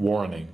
Warning: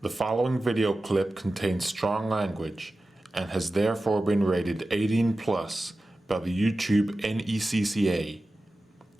the following video clip contains strong language and has therefore been rated 18 plus by the YouTube NECCA.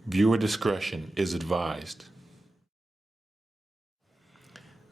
Viewer discretion is advised.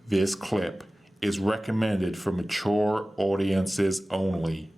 This clip is recommended for mature audiences only.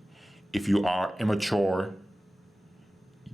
If you are immature,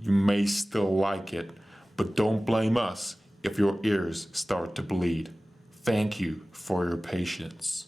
you may still like it, but don't blame us if your ears start to bleed. Thank you for your patience.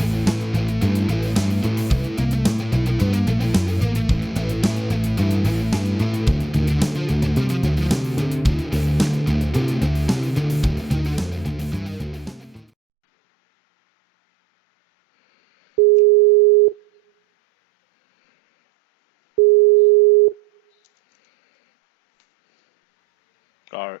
Alright.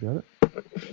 Got it?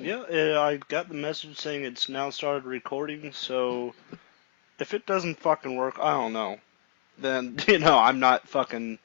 Yeah, I got the message saying it's now started recording, so if it doesn't fucking work, I don't know. Then, I'm not fucking...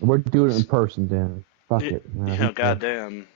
We're doing it in person, Dan. Fuck it. Goddamn.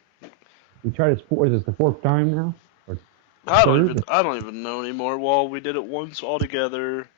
We tried this is this the fourth time now? Or I don't even know anymore. Well, we did it once all together.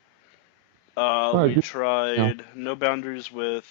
We tried No Boundaries with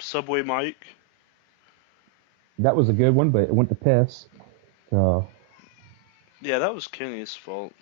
Subway Mike. That was a good one, but it went to piss. So. Yeah, that was Kenny's fault.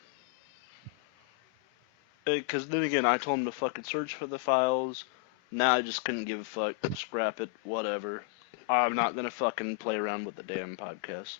Because then again, I told him to fucking search for the files. Now I just couldn't give a fuck. Scrap it. Whatever. I'm not gonna fucking play around with the damn podcast.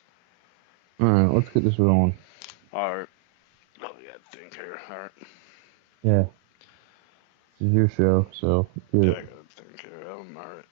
Alright, let's get this rolling. Alright. Oh, we gotta think here. Alright. Yeah. This is your show, so. Yeah, I gotta think here. Alright.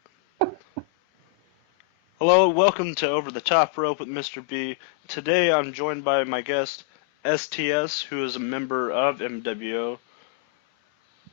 Hello, welcome to Over the Top Rope with Mr. B. Today I'm joined by my guest, STS, who is a member of MWO.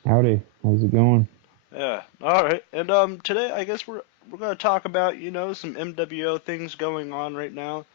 Howdy. How's it going? Yeah. Alright. And today I guess we're gonna talk about, some MWO things going on right now.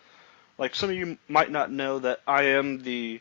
Like, some of you might not know that I am the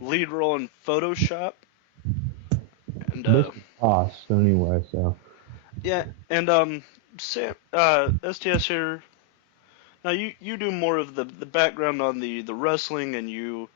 lead role in Photoshop. And boss, anyway, so. Yeah, and Sam, STS here. Now you do more of the background on the wrestling, and you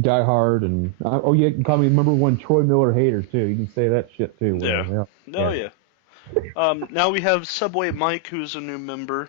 Die Hard, and you can call me number one Troy Miller hater too. You can say that shit too. Yeah. Yeah. Now we have Subway Mike, who's a new member,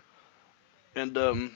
and him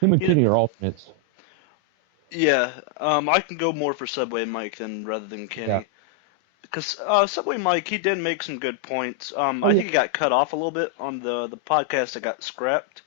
and Kenny are alternates. Yeah, I can go more for Subway Mike rather than Kenny. Yeah. Because Subway Mike, he did make some good points. I think he got cut off a little bit on the podcast that got scrapped,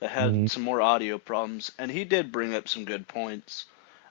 that had some more audio problems, and he did bring up some good points.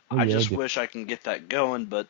I just wish I can get that going, but...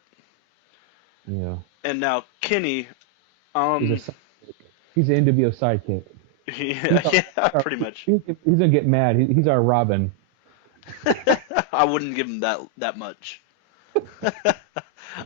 Yeah. And now, Kenny, he's an NWO sidekick. Yeah, pretty much. He's gonna get mad. He's our Robin. I wouldn't give him that much.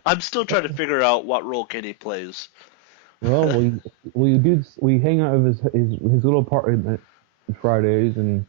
I'm still trying to figure out what role Kenny plays. Well, we hang out with his little apartment Fridays, and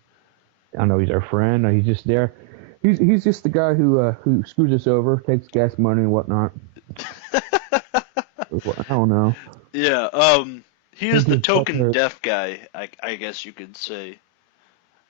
I know he's our friend. He's just there. He's just the guy who screws us over, takes gas money and whatnot. I don't know. Yeah, he is the token deaf guy, I guess you could say.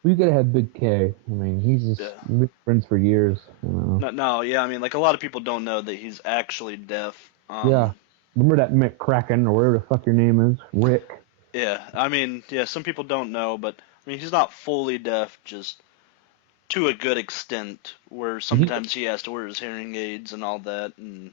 We gotta have Big K. I mean, he's just been friends for years. No, yeah, I mean, like, a lot of people don't know that he's actually deaf. Yeah. Remember that McCracken, or whatever the fuck your name is? Rick. Yeah, I mean, some people don't know, but, I mean, he's not fully deaf, just to a good extent, where sometimes he has to wear his hearing aids and all that, and...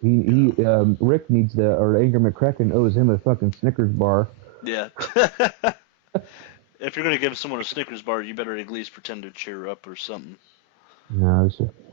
Rick needs or Anger McCracken owes him a fucking Snickers bar. Yeah. If you're going to give someone a Snickers bar, you better at least pretend to cheer up or something. No,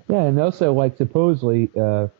yeah, and also, like, supposedly, it's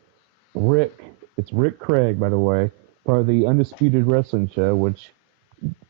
Rick Craig, by the way, part of the Undisputed Wrestling Show, which,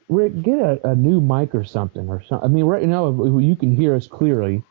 Rick, get a new mic or something. I mean, right now, you can hear us clearly.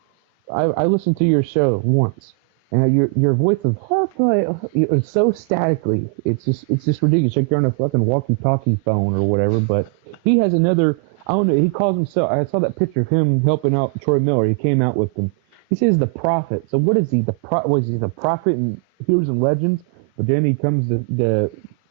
I listened to your show once, and your voice is so statically. It's just ridiculous. Like you're on a fucking walkie-talkie phone or whatever, but he has another... I don't know. He calls himself. I saw that picture of him helping out Troy Miller. He came out with them. He says the Prophet. So what is he? Was he the Prophet in Heroes and Legends? But then he comes to the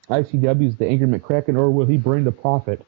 ICW's the Anger McCracken, or will he bring the Prophet?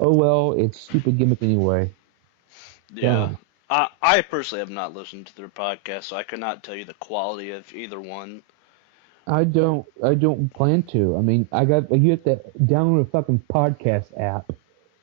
oh well, it's stupid gimmick anyway. Yeah. Dumb. I personally have not listened to their podcast, so I could not tell you the quality of either one. I don't plan to. I mean, you have to download a fucking podcast app.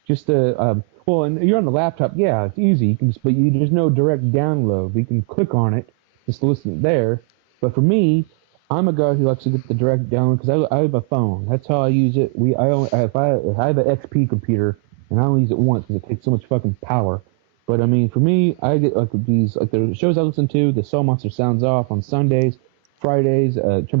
Just well, and you're on the laptop. Yeah, it's easy. You can just, but there's no direct download. You can click on it, just listen there. But for me, I'm a guy who likes to get the direct download because I have a phone. That's how I use it. I only if I have an XP computer and I only use it once because it takes so much fucking power. But I mean, for me, I get like these like the shows I listen to. The Soul Monster Sounds Off on Sundays, Fridays, Turn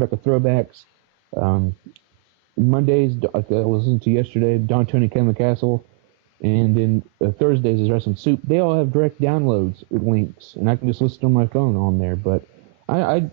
Back the Throwbacks. Um, Mondays, like I was listening to yesterday, Don Tony Ken the Castle, and then Thursdays is Wrestling Soup. They all have direct downloads links, and I can just listen to my phone on there. But I'll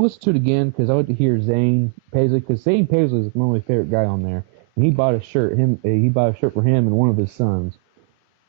listen to it again because I like to hear Zane Paisley because Zane Paisley is one of my favorite guy on there, and he bought a shirt. He bought a shirt for him and one of his sons.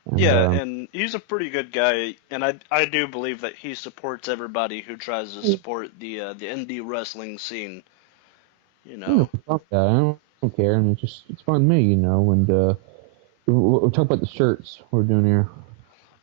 And Yeah, and he's a pretty good guy, and I do believe that he supports everybody who tries to support the indie wrestling scene. You know. fuck that. I don't care. I mean, it's fun to me, And we'll talk about the shirts we're doing here.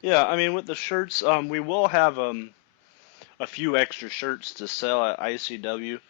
Yeah, I mean with the shirts, we will have a few extra shirts to sell at ICW,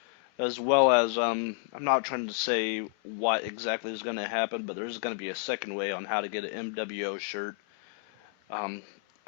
as well as I'm not trying to say what exactly is going to happen, but there's going to be a second way on how to get an MWO shirt. Um,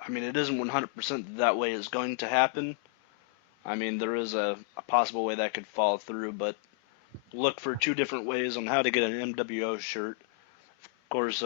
I mean, it isn't 100% that way is going to happen. I mean, there is a possible way that could fall through, but look for two different ways on how to get an MWO shirt. Of course,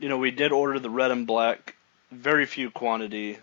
we did order the red and black, very few quantity.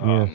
Yes. Um,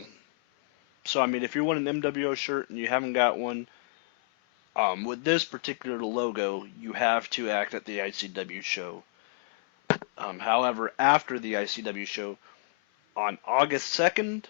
so, I mean, if you want an MWO shirt and you haven't got one, with this particular logo, you have to act at the ICW show. However, after the ICW show, on August 2nd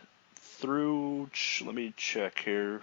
through, let me check here.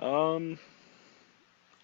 I'm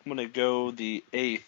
going to go the 8th.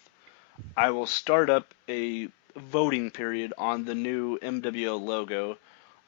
I will start up a voting period on the new MWO logo.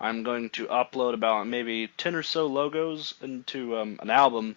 I'm going to upload about maybe 10 or so logos into an album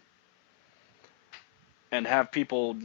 and have people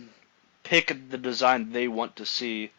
pick the design they want to see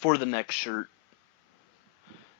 for the next shirt.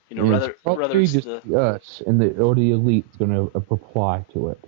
And it's Rather probably it's just the us and the elite's going to reply to it.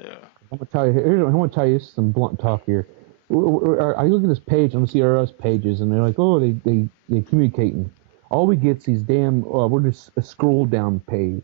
yeah. I'm gonna tell you. I'm gonna tell you some blunt talk here. I look at this page. I'm gonna see RS pages, and they're like, oh, they communicating. All we get's these damn. We're just a scroll down page,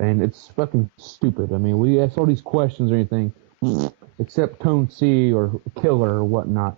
and it's fucking stupid. I mean, we ask all these questions or anything, except Tone C or Killer or whatnot.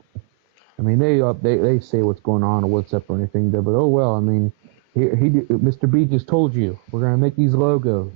I mean, they say what's going on or what's up or anything, but oh well. I mean, Mr. B just told you we're gonna make these logos.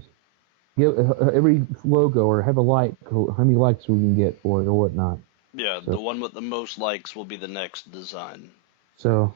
Give every logo or have a like, how many likes we can get for it or whatnot. Yeah, So, the one with the most likes will be the next design. so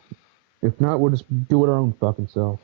if not, we'll just do it our own fucking self.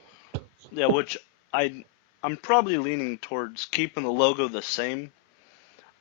Yeah, which I'm probably leaning towards keeping the logo the same.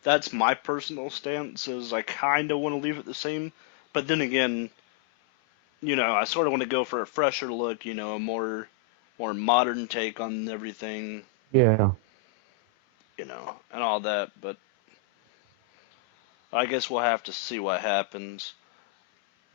That's my personal stance, is I kind of want to leave it the same. But then again, I sort of want to go for a fresher look, a more modern take on everything, Yeah. and all that. But I guess we'll have to see what happens.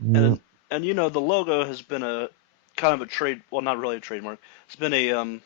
Yeah. And the logo has been a kind of a trade, well, not really a trademark. It's been a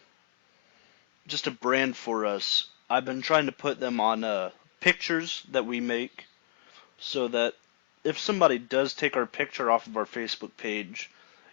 just a brand for us. I've been trying to put them on pictures that we make, so that if somebody does take our picture off of our Facebook page,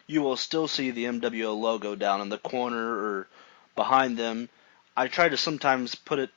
you will still see the MWO logo down in the corner or behind them. I try to sometimes put it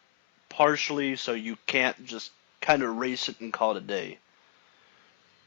partially so you can't just kind of erase it and call it a day.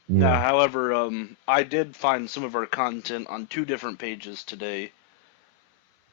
Now, Yeah. however, I did find some of our content on two different pages today.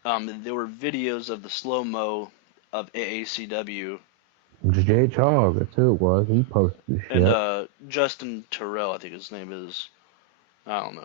There were videos of the slow-mo of AACW, J.H. Hogg, that's who it was. He posted the and shit. Justin Terrell, I think his name is. I don't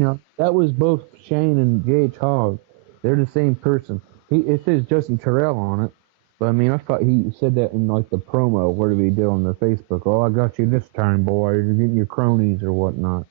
know. That was both Shane and J.H. Hogg. They're the same person. It says Justin Terrell on it. But I mean, I thought he said that in like the promo, where he did on the Facebook. Oh, I got you this time, boy. You're getting your cronies or whatnot.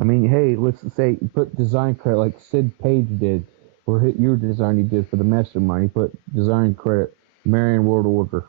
I mean, hey, let's say put design credit like Sid Page did, or hit your design he did for the Mastermind. He put design credit, Marion World Order.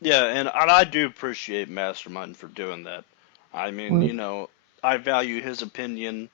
Yeah, and I do appreciate Mastermind for doing that. I mean, Well, I value his opinion,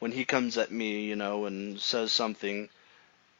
when he comes at me, and says something,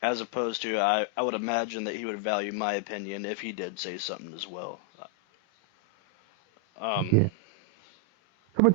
as opposed to I would imagine that he would value my opinion if he did say something as well. Um, Yeah. Talk about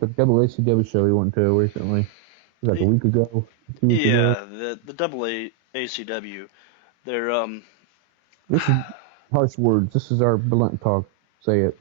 the double ACW show we went to recently. Was that a week ago? 2 weeks ago? yeah, the double ACW. They're This is harsh words. This is our blunt talk. Say it.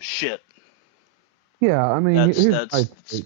shit. Yeah, I mean, That's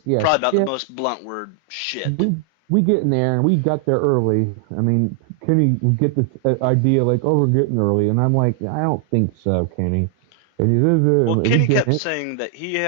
yeah, probably about the shit. most blunt word. Shit. We get in there and we got there early. I mean, Kenny would get this idea like, oh, we're getting early, and I'm like, I don't think so, Kenny. And Well, we Kenny get kept it. saying that he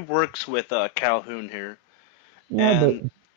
works with Calhoun here, Yeah, but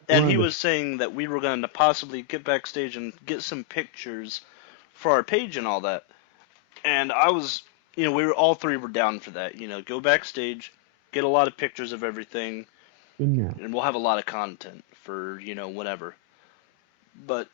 and he was saying that we were going to possibly get backstage and get some pictures for our page and all that. And I was, all three were down for that. Go backstage, get a lot of pictures of everything, and we'll have a lot of content for whatever. But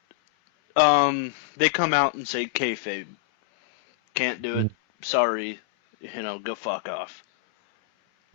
they come out and say kayfabe, can't do it. Sorry, go fuck off.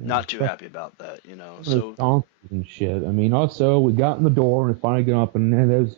Not too happy about that, So donkeys and shit. I mean, also we got in the door and we finally got up, and then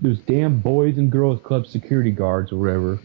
those damn boys and girls club security guards or whatever.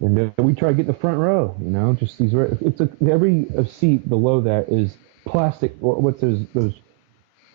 And we try to get in the front row, just these. Every seat below that is plastic. What's those?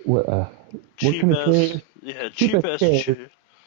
What cheap kind of chairs? cheap ass chairs.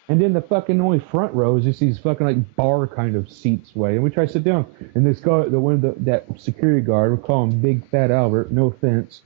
And then the fucking only front row is just these fucking like bar kind of seats way. And we try to sit down, and this guy, that security guard, we call him Big Fat Albert. No offense.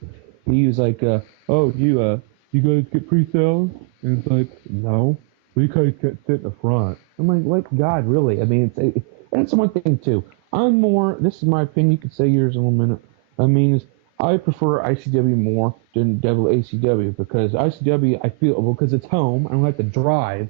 He was like, "Oh, you guys get pre-sales?" And it's like, "No, we guys can't sit in the front." I'm like, God, really? I mean, and it's one thing too. I'm more. This is my opinion. You could say yours in 1 minute. I mean, I prefer ICW more than double ACW because ICW I feel because it's home. I don't have to drive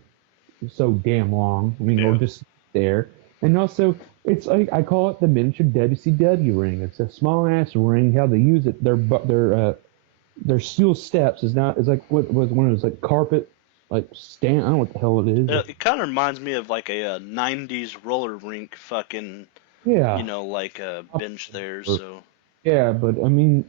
so damn long. I mean, Yeah. we're just there. And also, it's like I call it the miniature WCW ring. It's a small ass ring. How they use it, their steel steps is like what was one of those like carpet, like stand. I don't know what the hell it is. It kind of reminds me of like a 90s roller rink fucking, Yeah. like a bench there. So Yeah, but I mean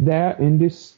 that and this.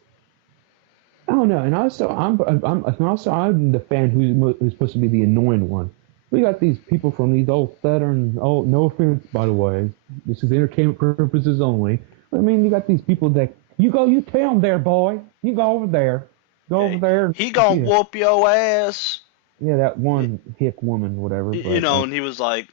I don't know, and also I'm the fan who's supposed to be the annoying one. We got these people from these old southern, no offense by the way, this is entertainment purposes only. I mean, you got these people that you tell them there, boy, you go over there, over there. He gonna whoop your ass. Yeah, that one hick woman, whatever. And he was like,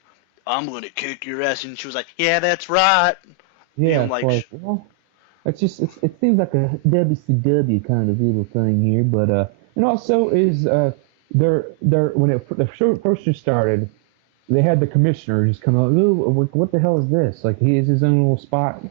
"I'm gonna kick your ass," and she was like, "Yeah, that's right." Yeah, like, well, it's just it seems like a WCW kind of little thing here, but and also is they're when the show first just started, they had the commissioner just come out. Ooh, what the hell is this? Like he has his own little spot,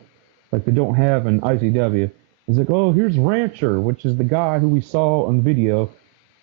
like they don't have an ICW. He's like, oh, here's Rancher, which is the guy who we saw on video.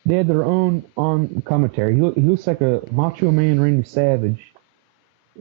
They had their own on commentary. He looks like a Macho Man Randy Savage,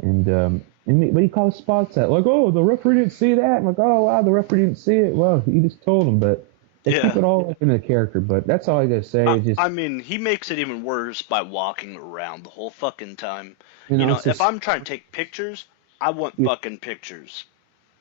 but he calls spots out like, oh, the referee didn't see that. I'm like, oh wow, the referee didn't see it. Well, he just told him, but they keep it all up in the character. But that's all I gotta say. I mean, he makes it even worse by walking around the whole fucking time. Just, if I'm trying to take pictures, I want fucking pictures.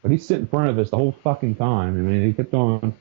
But he's sitting in front of us the whole fucking time. I mean, he kept on.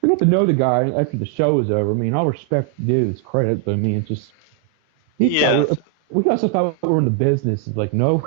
We got to know the guy after the show was over. I mean, I'll respect the dude's credit, but I mean, it's just. We also thought we were in the business. It's like, no,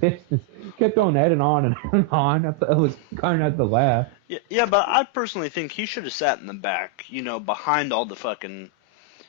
business. Kept on adding on and on. I was kind of at the laugh. Yeah, but I personally think he should have sat in the back, behind all the fucking,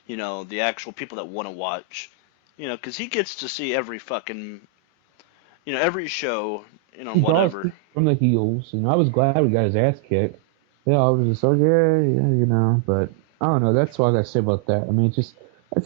the actual people that want to watch. Because he gets to see every fucking, every show, whatever. From the heels. I was glad we got his ass kicked. Yeah, I was just like, yeah, but I don't know. That's what I got to say about that. I mean, it's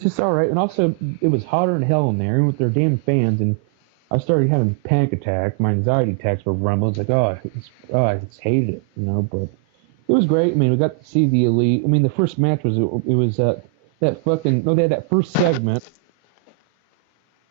just all right. And also, it was hotter than hell in there with their damn fans, and I started having panic attacks. My anxiety attacks were rumbling. It's like, I just hated it, but it was great. I mean, we got to see the Elite. I mean, the first match was they had that first segment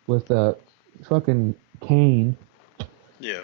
with fucking Kane. Yeah.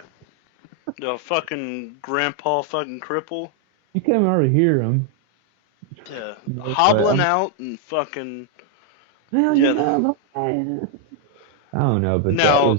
The fucking grandpa fucking cripple. You can already hear him. Yeah. Hobbling out and fucking. I don't know, but Now,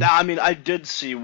I mean, I did see,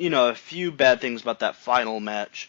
a few bad things about that final match.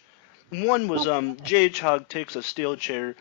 One was J.H. Hogg takes a steel chair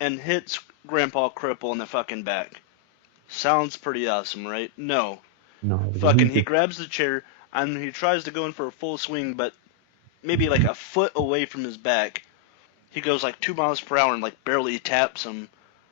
and hits Grandpa Cripple in the fucking back. Sounds pretty awesome, right? No. No, Fucking he grabs the chair and he tries to go in for a full swing, but maybe like a foot away from his back. He goes like 2 miles per hour and like barely taps him.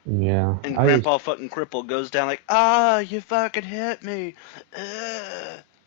Yeah. And Grandpa fucking Cripple goes down like, ah, you fucking hit me.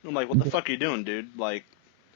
I'm like, what the fuck are you doing, dude? Like,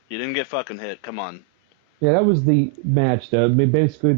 you didn't get fucking hit. Come on. Yeah, that was the match, though. I mean, basically,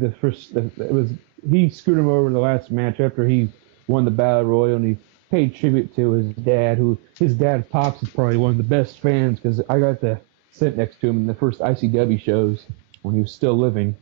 he screwed him over in the last match after he won the Battle Royal, and he paid tribute to his dad, his dad, Pops, is probably one of the best fans, because I got to sit next to him in the first ICW shows when he was still living.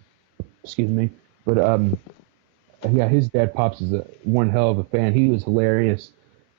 Excuse me. But, yeah, his dad, Pops, is one hell of a fan. He was hilarious.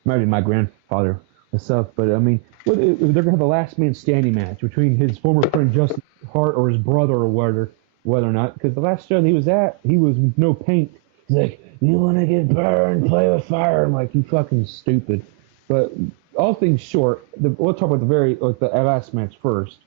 Might be my grandfather myself, but, I mean, they're going to have a last man standing match between his former friend Justin Hart or his brother or whether or not, because the last show he was at, he was with no paint. He's like, you want to get burned, play with fire. I'm like, you fucking stupid. But all things short, we'll talk about the last match first,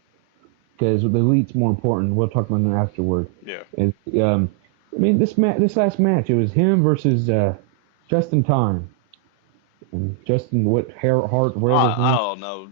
because the Elite's more important. We'll talk about that afterward. Yeah. And, I mean, this last match, it was him versus Justin Time. And Justin, Hart, whatever. I don't know.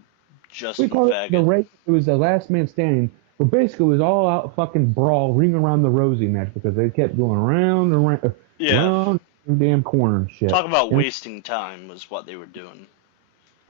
Justin We call it Faggot. the race. It was the last man standing. But basically, it was all out fucking brawl, ring around the Rosie match, because they kept going around and around, around the damn corner and shit. Talk about and, wasting time was what they were doing.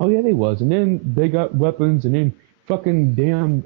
Oh yeah, they was. And then they got weapons, and then fucking damn,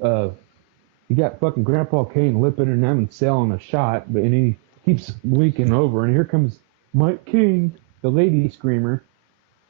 you got fucking Grandpa Kane lipping and having selling a shot, and then he keeps leaking over, and here comes Mike King, the lady screamer,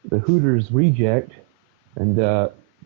the Hooters reject, and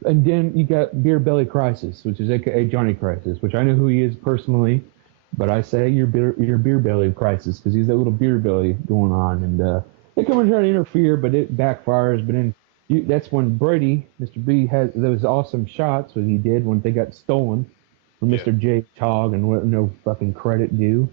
then you got Beer Belly Crisis, which is aka Johnny Crisis, which I know who he is personally, but I say you're Beer Belly Crisis because he's that little beer belly going on, and they come and try to interfere, but it backfires. But then that's when Brady, Mr. B, had those awesome shots that he did when they got stolen from Mr. J. Hogg and what no fucking credit due.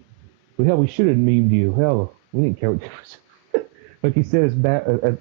But hell, we should have memed you. Hell, we didn't care what it was. Like he said,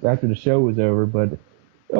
after the show was over, but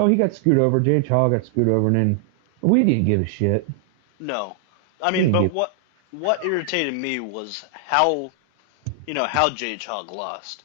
he got screwed over. J.H. Hall got screwed over, and then we didn't give a shit. No. I mean, but what irritated me was how J.H. Hogg lost.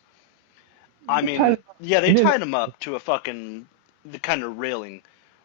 I mean, they tied him up to a fucking the kind of railing,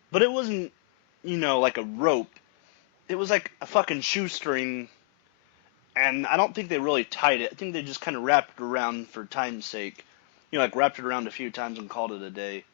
but it wasn't, like a rope. It was like a fucking shoestring, and I don't think they really tied it. I think they just kind of wrapped it around for time's sake. Like wrapped it around a few times and called it a day.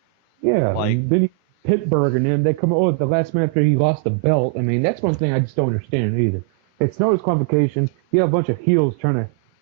Yeah, like then Pittsburgh and them, they come, the last man after he lost the belt. I mean, that's one thing I just don't understand either. It's no disqualification. You have a bunch of heels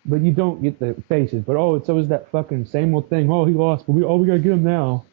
but you don't get the faces. But, it's always that fucking same old thing. Oh, he lost, but we gotta get him now.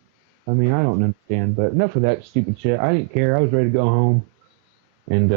I mean, I don't understand. But enough of that stupid shit. I didn't care. I was ready to go home. And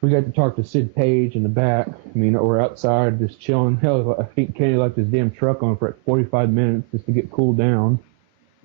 we got to talk to Sid Page in the back. I mean, we're outside just chilling. Hell, I think Kenny left his damn truck on for 45 minutes just to get cooled down.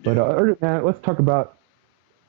But other than that, let's talk about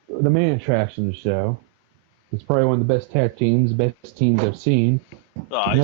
the main attraction of the show. It's probably one of the best tag teams, best teams I've seen. Fuck.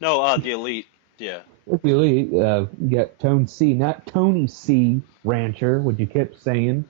No, the Elite. Yeah. With the Elite, you got Tone C, not Tony C. Rancher, what you kept saying.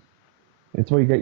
That's why you got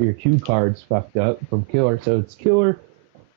your cue cards fucked up from Killer. So it's Killer,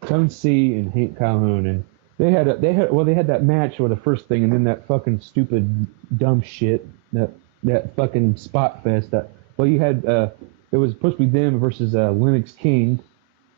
Tone C, and Hank Calhoun, and they had that match with the first thing, and then that fucking stupid dumb shit that fucking spot fest. You had it was supposed to be them versus Lennox King,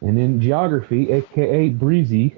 and then Geography, aka Breezy.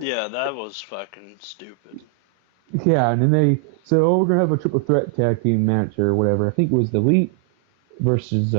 Yeah, that was fucking stupid. Yeah, and then they said, we're gonna have a triple threat tag team match or whatever. I think it was the Elite versus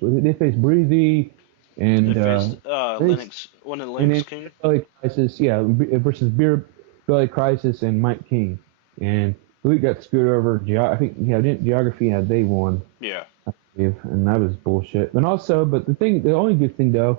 they faced Breezy and they faced Lennox, one of Lennox King. Belly Crisis, yeah, versus Beer Belly Crisis and Mike King, and Elite got screwed over. I think didn't Geography they won. Yeah. And that was bullshit. And also, but the only good thing though,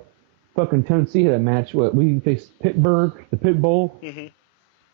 fucking Tone C had a match. We faced Pittsburgh, the Pitbull. Mm-hmm.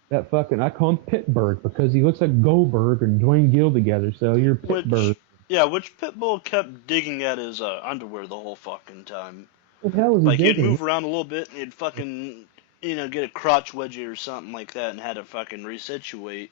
That fucking, I call him Pittsburgh because he looks like Goldberg and Dwayne Gill together. So you're Pittsburgh. Which Pitbull kept digging at his underwear the whole fucking time. What the hell was he like digging? He'd move around a little bit and he'd fucking get a crotch wedgie or something like that and had to fucking resituate.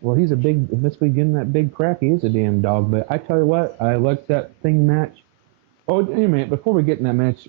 Well, he's must be getting that big crack. He is a damn dog. But I tell you what, I liked that thing match. Oh, wait a minute. Before we get in that match,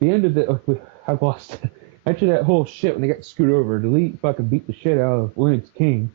the end of the I lost after that whole shit when they got screwed over. The Elite fucking beat the shit out of Lennox King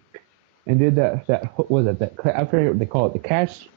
and did that what was it that I forget what they call it, the cash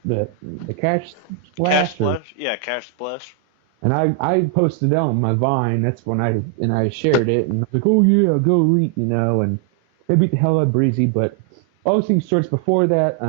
Cash splash or Splash? Yeah, Cash Splash. and I posted it on my Vine. That's when I shared it and I was like, oh yeah, go Elite, you know, and they beat the hell out of Breezy. But all those things starts before that.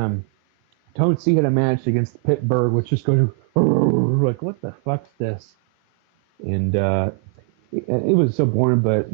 Tone C had a match against Pittsburgh, which just goes like, what the fuck's this? And it was so boring. But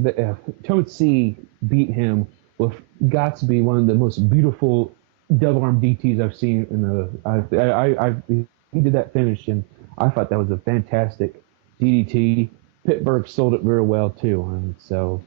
Tone C beat him with got to be one of the most beautiful double arm DTs I've seen in the. He did that finish, and I thought that was a fantastic DDT. Pittsburgh sold it very well too, and so.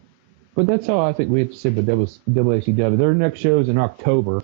But that's all I think we have to say about WCW. Their next show is in October.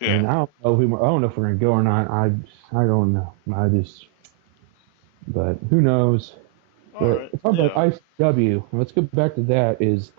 Yeah. And I don't know if we're gonna go or not. I don't know. But who knows? Alright, Talk about ICW. Let's go back to that. Is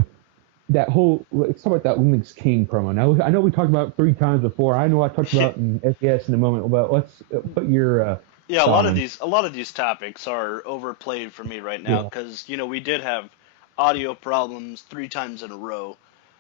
that whole? Let's talk about that Lennox King promo. Now I know we talked about it 3 times before. I know I talked about in FES in a moment. But let's put your. Yeah, a lot of these topics are overplayed for me right now because we did have audio problems 3 times in a row.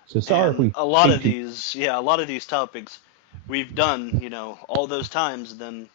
So sorry if we. A lot of these topics we've done, all those times, then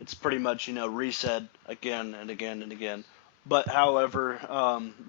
it's pretty much, reset again and again and again. But however,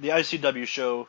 the ICW show,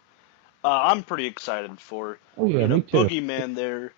I'm pretty excited for. Oh yeah, me too. Boogeyman there.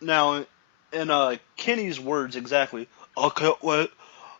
Now, in Kenny's words exactly, I can't wait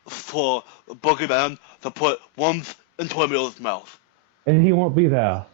for Boogeyman to put worms into Emil's mouth. And he won't be there.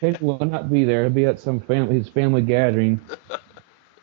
He will not be there. He'll be at his family gathering.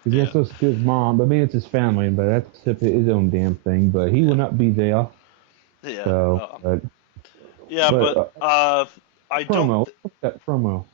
He's supposed to see his mom, but maybe it's his family, but that's his own damn thing. But he will not be there. Yeah. So, I promo. don't. What's that promo?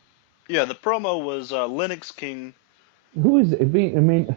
Yeah, the promo was Lennox King. Who is it? I mean,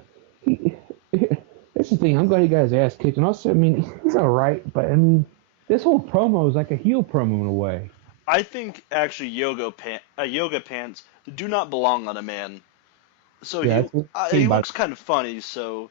that's the thing. I'm glad he got his ass kicked, and also, I mean, he's all right, but I mean, this whole promo is like a heel promo in a way. I think actually yoga pants do not belong on a man. So he looks kind of funny, so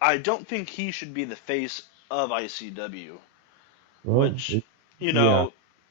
I don't think he should be the face of ICW. Well,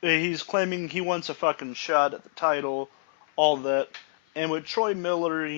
He's claiming he wants a fucking shot at the title, all that. And with Troy Miller,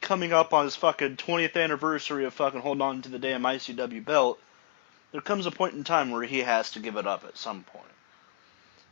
coming up on his fucking 20th anniversary of fucking holding on to the damn ICW belt, there comes a point in time where he has to give it up at some point.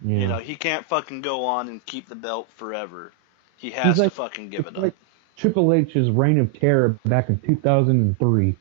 Yeah. He can't fucking go on and keep the belt forever. He has to fucking give it up. Triple H's reign of terror back in 2003.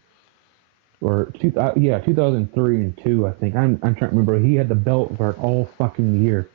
Or 2003 and 2, I think. I'm trying to remember. He had the belt for all fucking year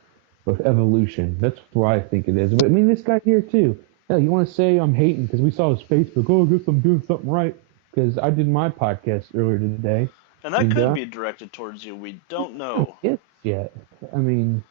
with Evolution. That's what I think it is. But I mean, this guy here too. Hell, you want to say I'm hating because we saw his Facebook? Oh, I guess I'm doing something right because I did my podcast earlier today. And that could be directed towards you. We don't know. Yeah. I mean,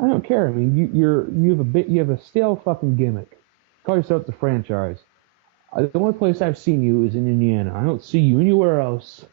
I don't care. I mean, you have a stale fucking gimmick. Call yourself the franchise. The only place I've seen you is in Indiana. I don't see you anywhere else.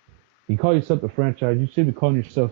You call yourself the franchise. You should be calling yourself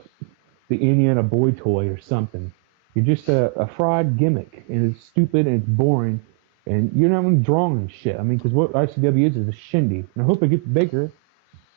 the Indiana Boy Toy or something. You're just a fraud gimmick, and it's stupid and it's boring, and you're not even drawing shit. I mean, because what ICW is a shindy. And I hope it gets bigger,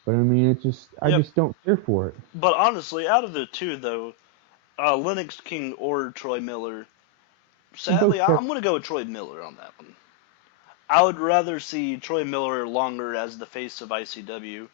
but I mean, I just don't care for it. But honestly, out of the two, though, Lennox King or Troy Miller, sadly, I'm going to go with Troy Miller on that one. I would rather see Troy Miller longer as the face of ICW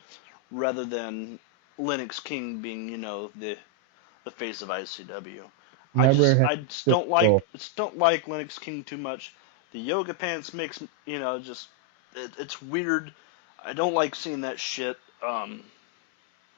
rather than Lennox King being, the face of ICW. I just don't like Lennox King too much. The yoga pants makes, it's weird. I don't like seeing that shit.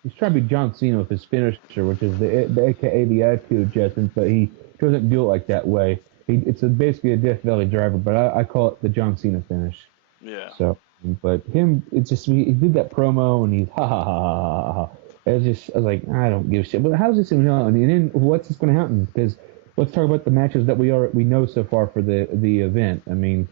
He's trying to be John Cena with his finisher, which is the AKA the Attitude Adjustment, but he doesn't do it like that way. It's basically a Death Valley driver, but I call it the John Cena finish. Yeah. So, but him, it's just he did that promo and he's ha ha ha ha ha. I was like, I don't give a shit. But how's this even on? And then what's this going to happen? Because let's talk about the matches that we know so far for the event. I mean,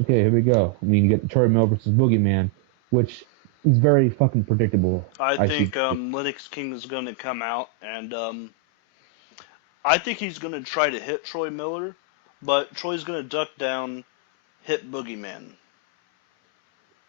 okay, here we go. I mean, you get Troy Miller versus Boogeyman, which is very fucking predictable. I think Lennox King is going to come out and I think he's going to try to hit Troy Miller. But Troy's going to duck down, hit Boogeyman.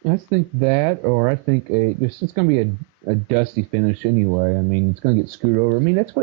I think that, or I think it's going to be a dusty finish anyway. I mean, it's going to get screwed over. I mean, that's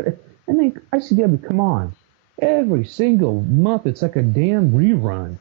And then ICW, come on, every single month it's like a damn rerun.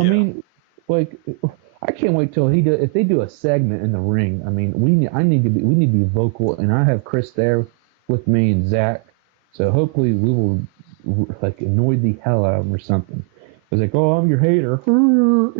I Yeah. mean, like, I can't wait till if they do a segment in the ring. I mean, we need to be vocal, and I have Chris there with me and Zach, so hopefully we will like annoy the hell out of him or something. It's like, oh, I'm your hater,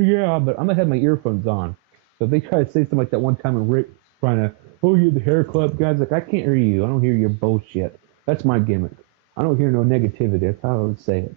yeah, but I'm gonna have my earphones on. So if they try to say something like that one time, and Rick trying to, oh, you're the hair club guys, like I can't hear you. I don't hear your bullshit. That's my gimmick. I don't hear no negativity. That's how I would say it.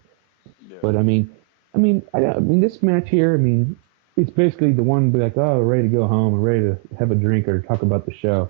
Yeah. But I mean, this match here. I mean, it's basically the one be like, oh, ready to go home and ready to have a drink or talk about the show.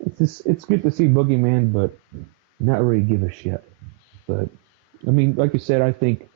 It's good to see Boogeyman, but not really give a shit. But I mean, like you said, I think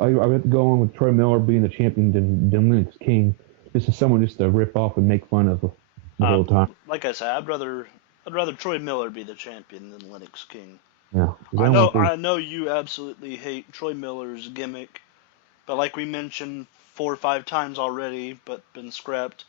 I have to go on with Troy Miller being the champion than Linux King. This is someone just to rip off and make fun of the whole time. Like I said, I'd rather Troy Miller be the champion than Lennox King. Yeah, I know you absolutely hate Troy Miller's gimmick, but like we mentioned 4 or 5 times already, but been scrapped.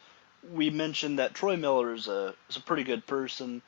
We mentioned that Troy Miller is a pretty good person.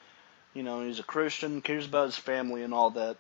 You know, he's a Christian, cares about his family and all that.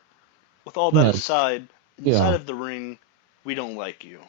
With all that aside, inside of the ring, we don't like you.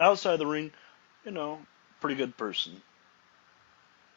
Outside the ring, you know, pretty good person.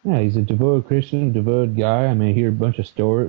Yeah, he's a devoted Christian, devoted guy. I mean, I hear a bunch of stuff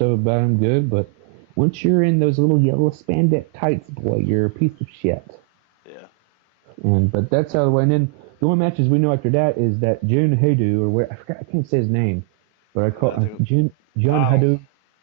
about him good, but once you're in those little yellow spandex tights, boy, you're a piece of shit. Yeah. But that's out of the way. And then the only matches we know after that is that Jun Hadu, I can't say his name, but I call Jun Hadu.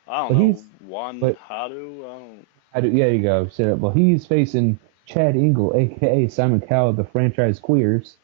I don't know. Juan Hadu? Hadu, yeah, you go. So, well, he's facing Chad Engel, a.k.a. Simon Cowell, the franchise queers.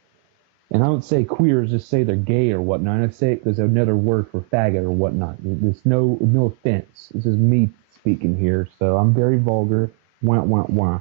And I don't say queers, just say they're gay or whatnot. I say it because there's another word for faggot or whatnot. There's no offense. This is me speaking here, so I'm very vulgar. Wah, wah, wah.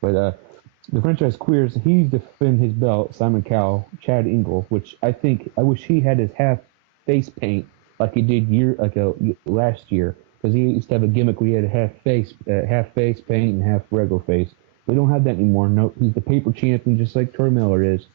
But the franchise queers, he's defending his belt, Simon Cowell, Chad Engel, which I wish he had his half face paint like he did last year, because he used to have a gimmick where he had half face paint and half regular face. We don't have that anymore. No, he's the paper champion, just like Troy Miller is.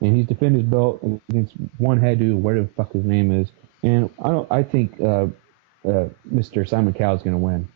And he's defending his belt against One Hadu, whatever the fuck his name is. And I think Mr. Simon Cowell is going to win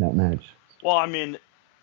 that match. Well, I mean,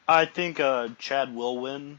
I think Chad will win.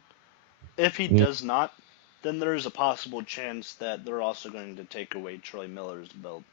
If he does not, then there's a possible chance that they're also going to take away Troy Miller's belt.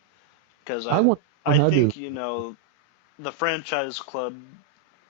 Because I think, you know, the franchise club,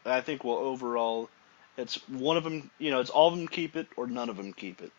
I think will overall, it's one of them, you know, it's all of them keep it or none of them keep it.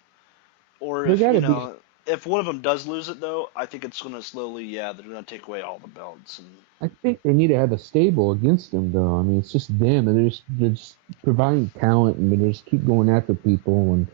Or if, you know, if one of them does lose it, though, I think it's going to slowly, they're going to take away all the belts. And I think they need to have a stable against them, though. I mean, it's just them, and they're just providing talent, and they just keep going after people.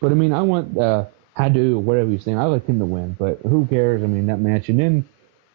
But I mean, I want Hadu or whatever he's saying. I like him to win, but who cares? I mean, that match, and then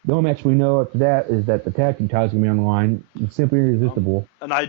the only match we know after that is that the tag team titles going to be on the line. It's Simply Irresistible. And I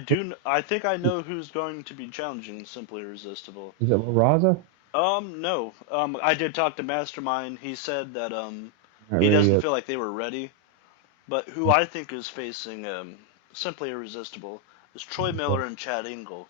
think I know who's going to be challenging Simply Irresistible. Is it Raza? No. I did talk to Mastermind. He said that he doesn't feel like they were ready. But who I think is facing Simply Irresistible is Troy Miller and Chad Engel.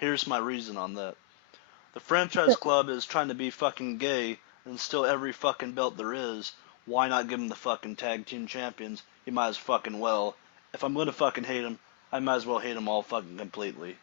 Here's my reason on that. The franchise club is trying to be fucking gay and steal every fucking belt there is. Why not give them the fucking tag team champions? You might as fucking well. If I'm gonna fucking hate them, I might as well hate them all fucking completely.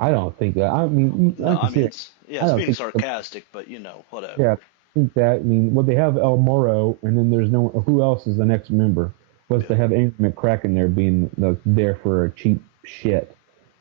I don't think that. I mean, it's being sarcastic, but you know, whatever. Yeah, I think that. I mean, well, they have El Moro, and then there's no. Who else is the next member? Plus, they have Andrew McCracken there being there for a cheap shit.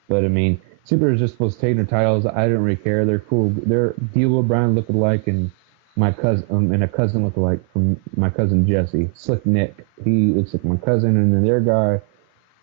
But I mean, Super Irresistible's taking their titles. I don't really care. They're cool. They're D'Lo Brown look-alike and my cousin and a cousin look-alike from my cousin Jesse. Slick Nick. He looks like my cousin, and then their guy.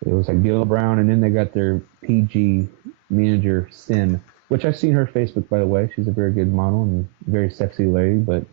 It was like D'Lo Brown, and then they got their PG manager, Sin, which I've seen her Facebook, by the way. She's a very good model and very sexy lady, but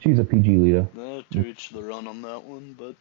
she's a PG Lita. To each their own on that one, but...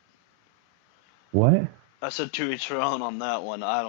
What? I said to each their own on that one. I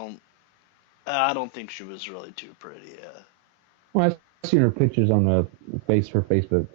don't think she was really too pretty, Well, I've seen her pictures on the face for Facebook,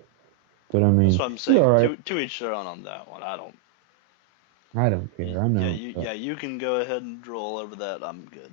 but I mean... That's what I'm saying. Right. To each their own on that one. I don't care. I'm not. You can go ahead and drool over that. I'm good.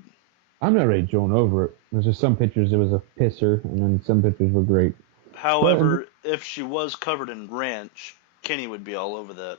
I'm not really drooling over it. There's just some pictures it was a pisser, and then some pictures were great. However, if she was covered in ranch, Kenny would be all over that.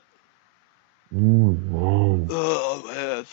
Man. Oh,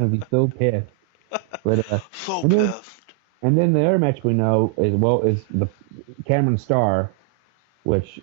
gonna be so pissed. But So and then pissed. and then the other match we know is the Cameron Starr, which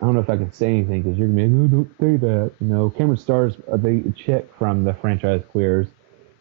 I don't know if I can say anything because you're gonna be like, oh, don't say that. Cameron Starr's a big chick from the franchise queers,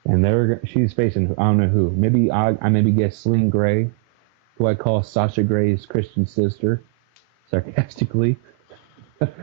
and she's facing I don't know who. Maybe I maybe guess Celine Gray, who I call Sasha Gray's Christian sister, sarcastically. But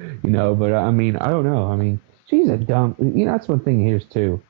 I mean I don't know. I mean she's a dumb. That's one thing here's too.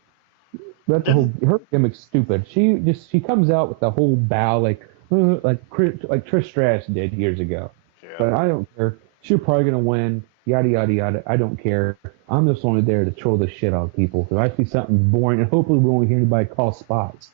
But her gimmick's stupid. She comes out with the whole bow like Trish Stratus did years ago. Yeah. But I don't care. She's probably gonna win. Yada yada yada. I don't care. I'm just only there to troll the shit out of people. If I see something boring, and hopefully we won't hear anybody call spots.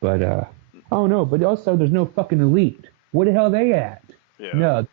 But I don't know. But also, there's no fucking elite. Where the hell are they at? Yeah. No.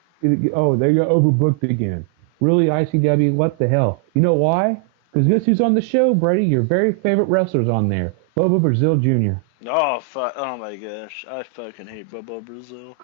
Oh, they got overbooked again. Really, ICW? What the hell? You know why? Because guess who's on the show, Brady? Your very favorite wrestler's on there. Bobo Brazil Jr. Oh fuck! Oh my gosh, I fucking hate Bobo Brazil.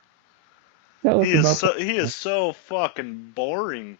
Tell us about He is so fucking boring.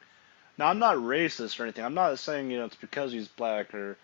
Now I'm not racist or anything. I'm not saying it's because he's black or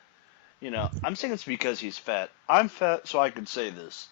I'm saying it's because he's fat. I'm fat, so I could say this.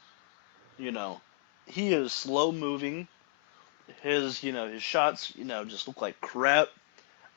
He is slow moving. His shots just look like crap.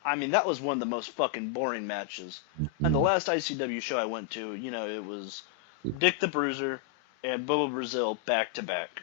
I mean, that was one of the most fucking boring matches. And the last ICW show I went to, it was Dick the Bruiser and Bobo Brazil back to back.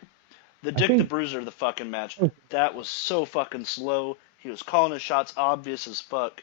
The the Bruiser, the fucking match, that was so fucking slow. He was calling his shots obvious as fuck.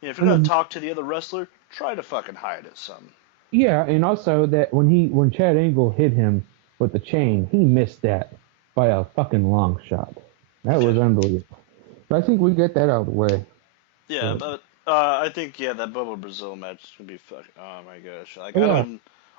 If you're gonna talk to the other wrestler, try to fucking hide it some. Yeah, and also that when Chad Angle hit him with the chain, he missed that by a fucking long shot. That was unbelievable. But I think we get that out of the way. Yeah, but I think that Bobo Brazil match is gonna be fucking. Oh my gosh!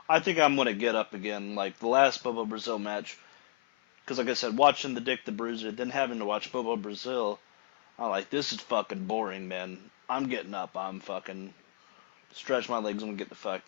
I think I'm gonna get up again like the last Bobo Brazil match, because like I said, watching the Dick the Bruiser, then having to watch Bobo Brazil, I'm like, this is fucking boring, man. I'm getting up. I'm fucking stretch my legs and get the fuck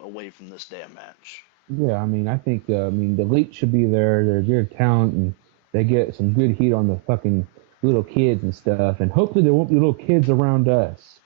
away from this damn match. Yeah, I mean, I think the Elite should be there. They're good talent and they get some good heat on the fucking little kids and stuff, and hopefully there won't be little kids around us.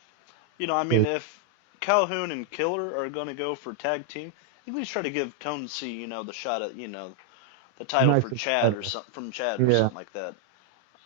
If Calhoun and Killer are going to go for tag team, at least try to give Tone C, the shot at, the title for Chad or something, from Chad or something like that.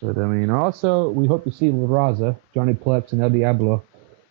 But, I mean, also, we hope to see La Raza, Johnny Plex, and El Diablo.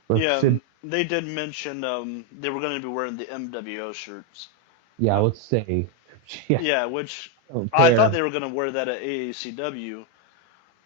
They did mention they were going to be wearing the MWO shirts. Yeah, let's say. Yeah, which I thought they were going to wear that at AACW.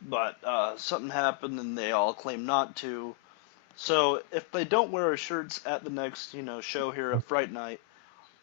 But something happened and they all claim not to. So if they don't wear our shirts at the next, show here at Fright Night,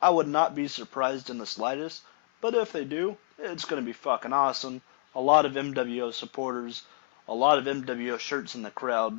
I would not be surprised in the slightest. But if they do, it's going to be fucking awesome. A lot of MWO supporters, a lot of MWO shirts in the crowd.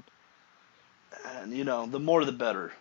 And, the more the better.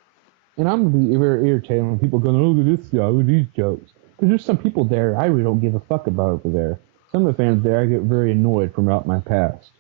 And I'm going to be very irritated when people go, oh, look at this guy, look at these jokes. Because there's some people there I really don't give a fuck about over there. Some of the fans there, I get very annoyed from out my past.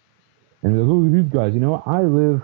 And they're like, look at these guys. I live.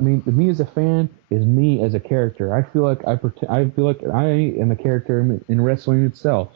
Me as a fan is me as a character. I feel like I am a character in wrestling itself,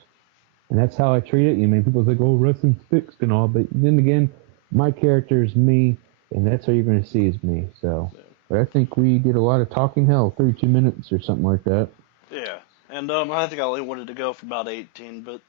and that's how I treat it. People think, oh, wrestling's fixed and all, but then again, my character is me, and that's what you're going to see is me. So, but I think we did a lot of talking. 32 minutes or something like that. Yeah, and I think I only wanted to go for about 18, but.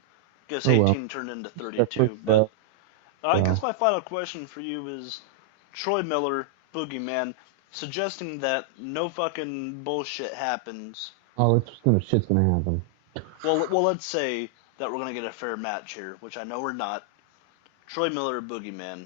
I guess 18 turned into 32. But I guess my final question for you is Troy Miller, Boogeyman, suggesting that no fucking bullshit happens. Oh, shit's gonna happen. Well, let's say that we're gonna get a fair match here, which I know we're not. Troy Miller, Boogeyman.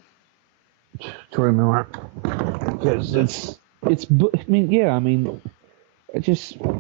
Troy Miller, because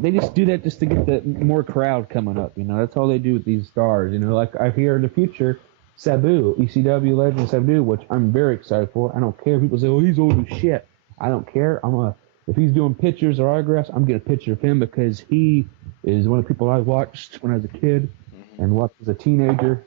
they just do that just to get the more crowd coming up. That's all they do with these stars. Like I hear in the future, Sabu, ECW legend Sabu, which I'm very excited for. I don't care. People say, "Oh, he's old as shit." I don't care. If he's doing pictures or autographs, I'm getting a picture of him because he is one of the people I watched when I was a kid and watched as a teenager.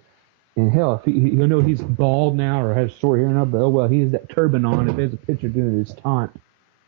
And hell, if he's bald now or has short hair now, but oh well, he has that turban on. If there's a picture doing his taunt.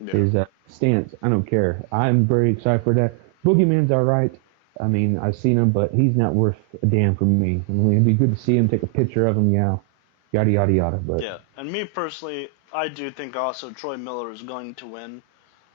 His stance. I don't care. I'm very excited for that. Boogeyman's all right. I've seen him, but he's not worth a damn for me. It'd be good to see him, take a picture of him, yada, yada, yada. But yeah, and me personally, I do think also Troy Miller is going to win.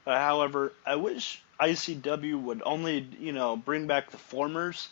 However, I wish ICW would only, bring back the formers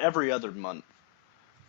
every other month.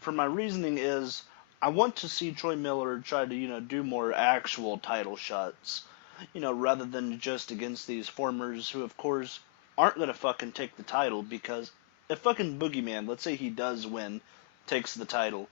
For my reasoning is, I want to see Troy Miller try to, do more actual title shots, rather than just against these formers who, of course, aren't going to fucking take the title because if fucking Boogeyman, let's say he does win, takes the title,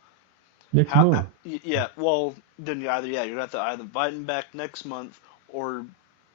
Next month. yeah, well, then you're you're going to have to either invite him back next month or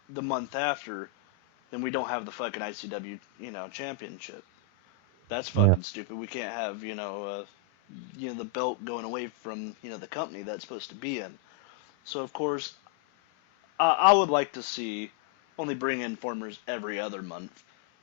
the month after, then we don't have the fucking ICW, championship. That's Yeah. fucking stupid. We can't have, the belt going away from, the company that's supposed to be in. So, of course, I would like to see only bring in formers every other month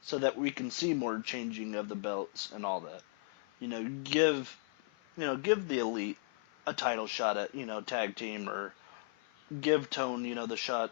so that we can see more changing of the belts and all that. Give, give the Elite a title shot at, tag team, or give Tone, the shot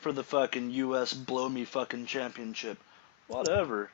for the fucking US blow me fucking championship. Whatever.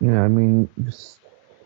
Yeah, I mean,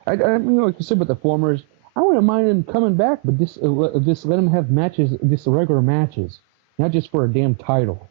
I mean, like you said with the formers, I wouldn't mind them coming back, but just let them have matches, just regular matches, not just for a damn title.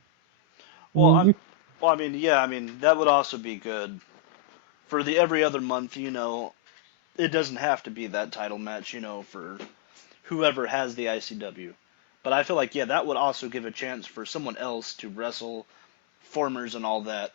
Well, I mean, yeah, that would also be good. For the every other month, it doesn't have to be that title match, for whoever has the ICW. But I feel like, yeah, that would also give a chance for someone else to wrestle formers and all that.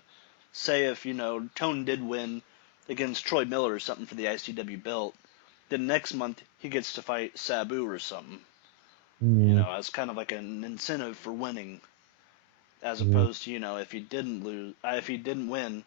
Say if, Tone did win against Troy Miller or something for the ICW belt, then next month he gets to fight Sabu or something, yeah, as kind of like an incentive for winning, as yeah, opposed to, if he didn't win,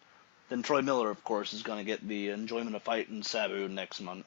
then Troy Miller, of course, is going to get the enjoyment of fighting Sabu next month.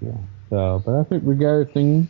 yeah. So, but I think we got everything.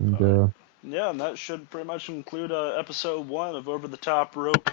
And All right. Yeah, and that should pretty much conclude episode 1 of Over the Top Rope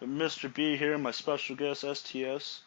with Mr. B here, my special guest, STS.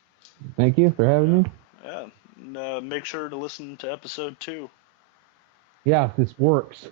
thank you for having Yeah, me. yeah. And, make sure to listen to episode 2. Yeah, this works.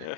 Yeah.